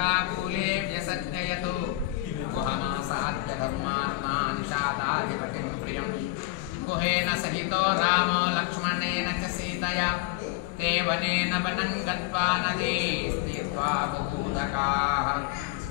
लङ्काकूले व्यसज्जयतु गुहमासाद्य धर्मात्मा निषादाधिपतिं प्रियं गुहेन सहितो रामो लक्ष्मणेन च सीतया ते वनेन वनं गत्वा नदी स्थित्वा बहूदकाः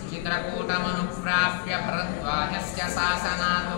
चित्रकूटमनुप्राप्य भरद्वाजस्य शासनात्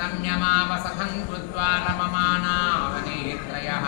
रम्यमावसखं कृत्वा रममाना वनेत्रयः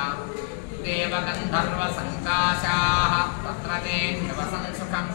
देवगन्धर्वसङ्काशाः तत्र ते निवसन् सुखं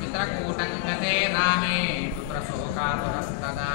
चित्रकूटं गते रामे पुत्रशोकातुरस्तदा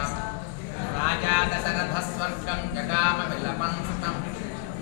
राजा दशरथः स्वर्गं जगाम विलपं सुतं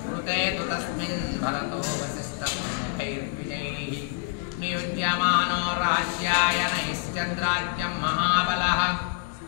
कृते तु तस्मिन् भरतो वसिष्ठं मुखैर्विजयैः नियुज्यमानो राज्याय नैश्चन्द्राज्यं महाबलः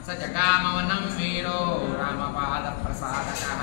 स जगामवनं वीरो रामपादप्रसादकः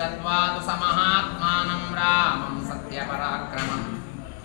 गत्वा तु स महात्मानं रामं सत्यपराक्रमम्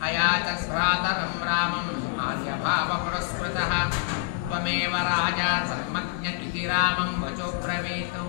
अयाचत् भ्रातरं रामम् आर्यभावपुरस्कृतः त्वमेव राजा सर्वज्ञ रामं वचो ब्रवीतु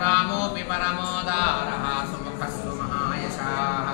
रामोऽपि परमोदारः सुमुखस्तु महायशाः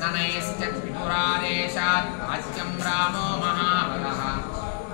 ननैश्चित् विदुरादेशात् राज्यं रामो महाबलः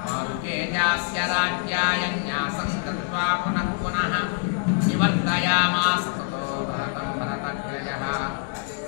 मारुतेजास्य राज्याय न्यासं दत्त्वा पुनः पुनः निवर्तयामास ततो भरतं भरतग्रजः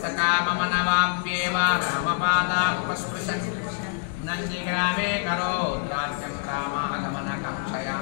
स काममनवाप्येव रामपादामुपस्पृशन् नन्दिग्रामे करोत् राज्यं रामागमनकाङ्क्षया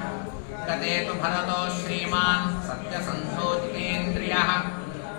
गते तु भरतो श्रीमान् सत्यसन्धोजितेन्द्रियः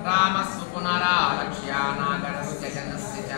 रामस्तु पुनरालक्ष्यानागरस्य जनस्य च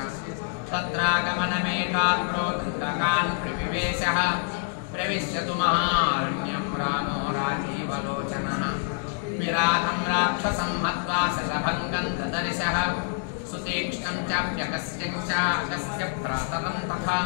तत्रागमनमेकाग्रो दण्डकान् प्रविवेशः प्रविश्यतु महारण्यं रामो राजीवलोचनः विराधं राक्षसं हत्वा शरभङ्गं ददर्शः सुतीक्ष्णं चाप्यगस्त्यं च अगस्त्य भ्रातरं तथा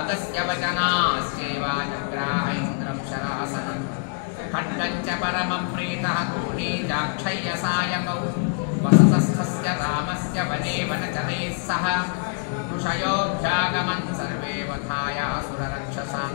अगस्त्य वचनास्यैव जग्राह इन्द्रं शरासनं खड्गं च परमप्रीतः कोटीजाक्षय्यसायकौ वसतस्थस्य रामस्य वने वनचरैः सह ऋषयोऽभ्यागमन् सर्वे वधायासुररक्षसां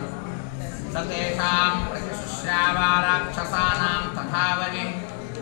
स तेषां प्रतिशुश्रावा राक्षसानां तथा वने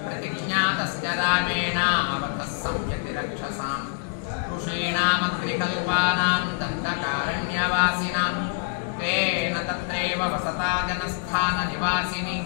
प्रतिज्ञातस्य रामेण अवधः संयतिरक्षसां ऋषीणामग्निकल्पानां दण्डकारण्यवासिनां तेन तत्रैव वसता जनस्थाननिवासिनी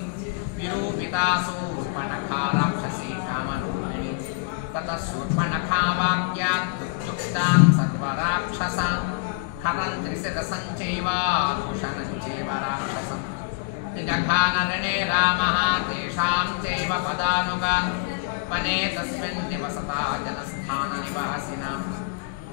विरूपिता शूर्पणखा राक्षसी कामरूपिणी ततः शूर्पणखा वाक्यात् दुःखुक्तां सर्वराक्षसान् हरन् त्रिशिरसं चैव भूषणं चैव राक्षसम् निजघानरणे रामः तेषां चैव पदानुगान् वने तस्मिन् निवसता जनस्थाननिवासिनां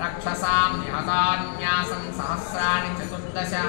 रक्षसां निहतान्यासं सहस्राणि 14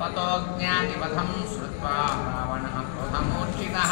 ततो ज्ञातिवधं श्रुत्वा रावणः क्रोधमूर्छितः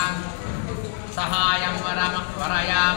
सहायं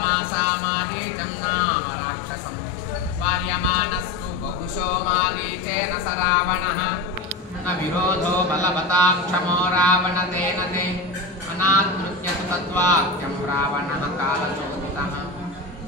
वरयामासामारीचं नाम राक्षसं पाल्यमानस्तु बहुशो मारीचेन स रावणः न विरोधो बलवतां क्षमो रावणतेन ते अनादृत्य तु तद्वाक्यं रावणः कालचोदितः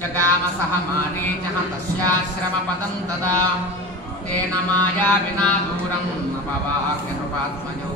जगाम सह मारीचः तस्याश्रमपदं तदा तेन मायाविना दूरं अपवाक्य नृपात्मजौ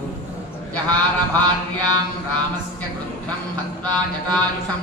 जहार भार्यां रामस्य क्रुद्धं हत्वा जटायुषं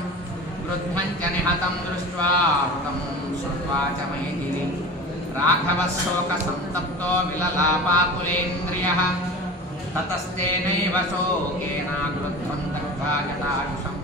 क्रुद्धं च निहतं दृष्ट्वा हतं श्रुत्वा च मैथिली राघवः शोकसन्तप्तो विललापाकुलेन्द्रियः ततस्तेनैव शोकेन क्रुद्धं दग्धा जटायुषं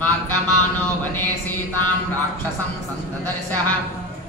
मार्गमानो वने सीतां राक्षसं सन्ददर्शः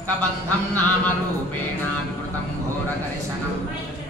कबन्धं नाम रूपेण विवृतं घोरदर्शनं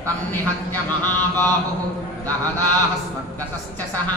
तं निहत्य महाबाहुः दहदाह स्वर्गतश्च सः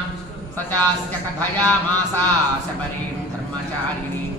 स चास्य कथयामासा शबरीं धर्मचारिणीं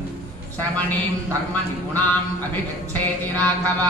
श्रमणीं धर्मनिपुणाम् अभिगच्छेति राघव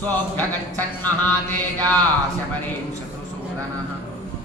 सोऽभ्यगच्छन् महातेजा शबरीं शत्रुसूदनः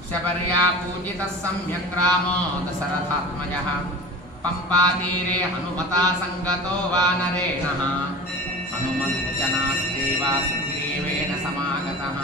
शबर्या पूजितः सम्यक् रामो दशरथात्मजः पंपातीरे हनुमता संगतो वानरेणः हनुमज्जनास्तेव सुग्रीवेण समागतः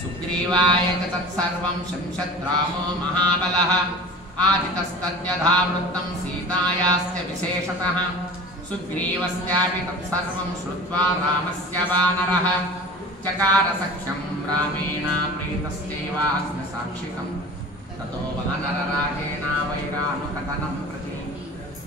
सुग्रीवाय च तत्सर्वं शंशद्रामो महाबलः आदितस्तद्यथा वृत्तं सीतायाश्च विशेषतः सुग्रीवस्यापि तत्सर्वं श्रुत्वा रामस्य वानरः चकार सख्यं रामेण प्रीतस्तेवाग्निसाक्षिकं ततो वानरराजेन वैरानुकथनं प्रति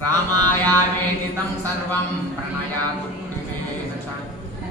रामायावेदितं सर्वं प्रणयातु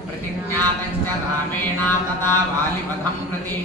प्रतिज्ञातं च रामेण तदा वालिवधं प्रति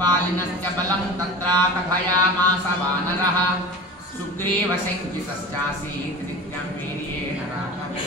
वालिनस्य बलं तत्रा कथयामास वानरः सुग्रीवशङ्कितश्चासीत् नित्यं वीर्येण राघवे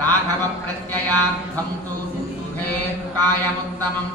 राघवप्रत्ययार्थं तु दुन्दुभेर्कायमुत्तमं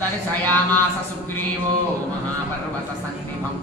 दर्शयामास सुग्रीवो महापर्वतसन्निभम्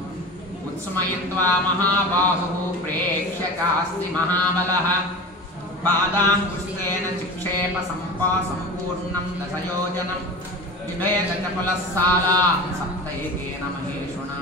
उत्स्मयित्वा महाबाहुः प्रेक्ष्य चास्ति महाबलः पादाङ्कुशेन चिक्षेप सम्पूर्णं दशयोजनं विभेद च पुलस्सालां सप्तैकेन महेशुना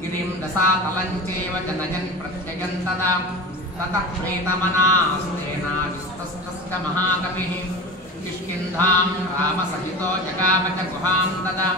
गिरिं दशातलं चैव जनयन् प्रत्ययं तदा ततः प्रीतमनास्तेनाविस्तस्तस्य महाकविः किष्किन्धां रामसहितो जगाम च गुहां तदा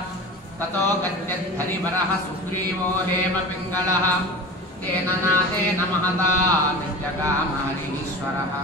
ततो गद्यद्धरिवरः सुग्रीवो हेमपिङ्गलः तेन नादेन महता जगाम हरीश्वरः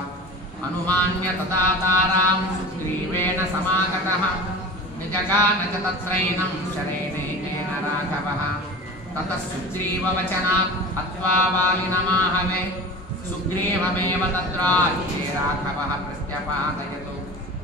अनुमान्य तदा तारां सुग्रीवेण समागतः निजगान च तत्रैनं शरेणेन राघवः ततः सुग्रीववचनात् हत्वा वालिनमाहवे सुग्रीवमेव तत्रार्थे राघवः प्रत्यपादयतु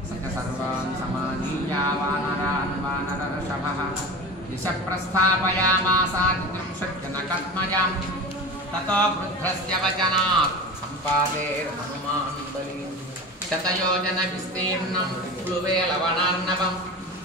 स च सर्वान् समानीय वानरान् वानरर्षभः दिशः प्रस्थापयामासात्रिंशज्जनकत्मजां ततो वृद्धस्य वचनात् सम्पादेर्हनुमान् बली शतयोजनविस्तीर्णं प्लुवे लवणार्णवं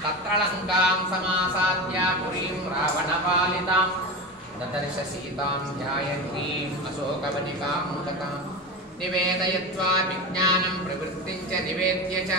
तत्र लङ्कां समासाद्य पुरीं रावणपालितां ददर्श सीतां ध्यायन्तीम् अशोकवनिकां ततां निवेदयित्वा विज्ञानं प्रवृत्तिं च निवेद्य च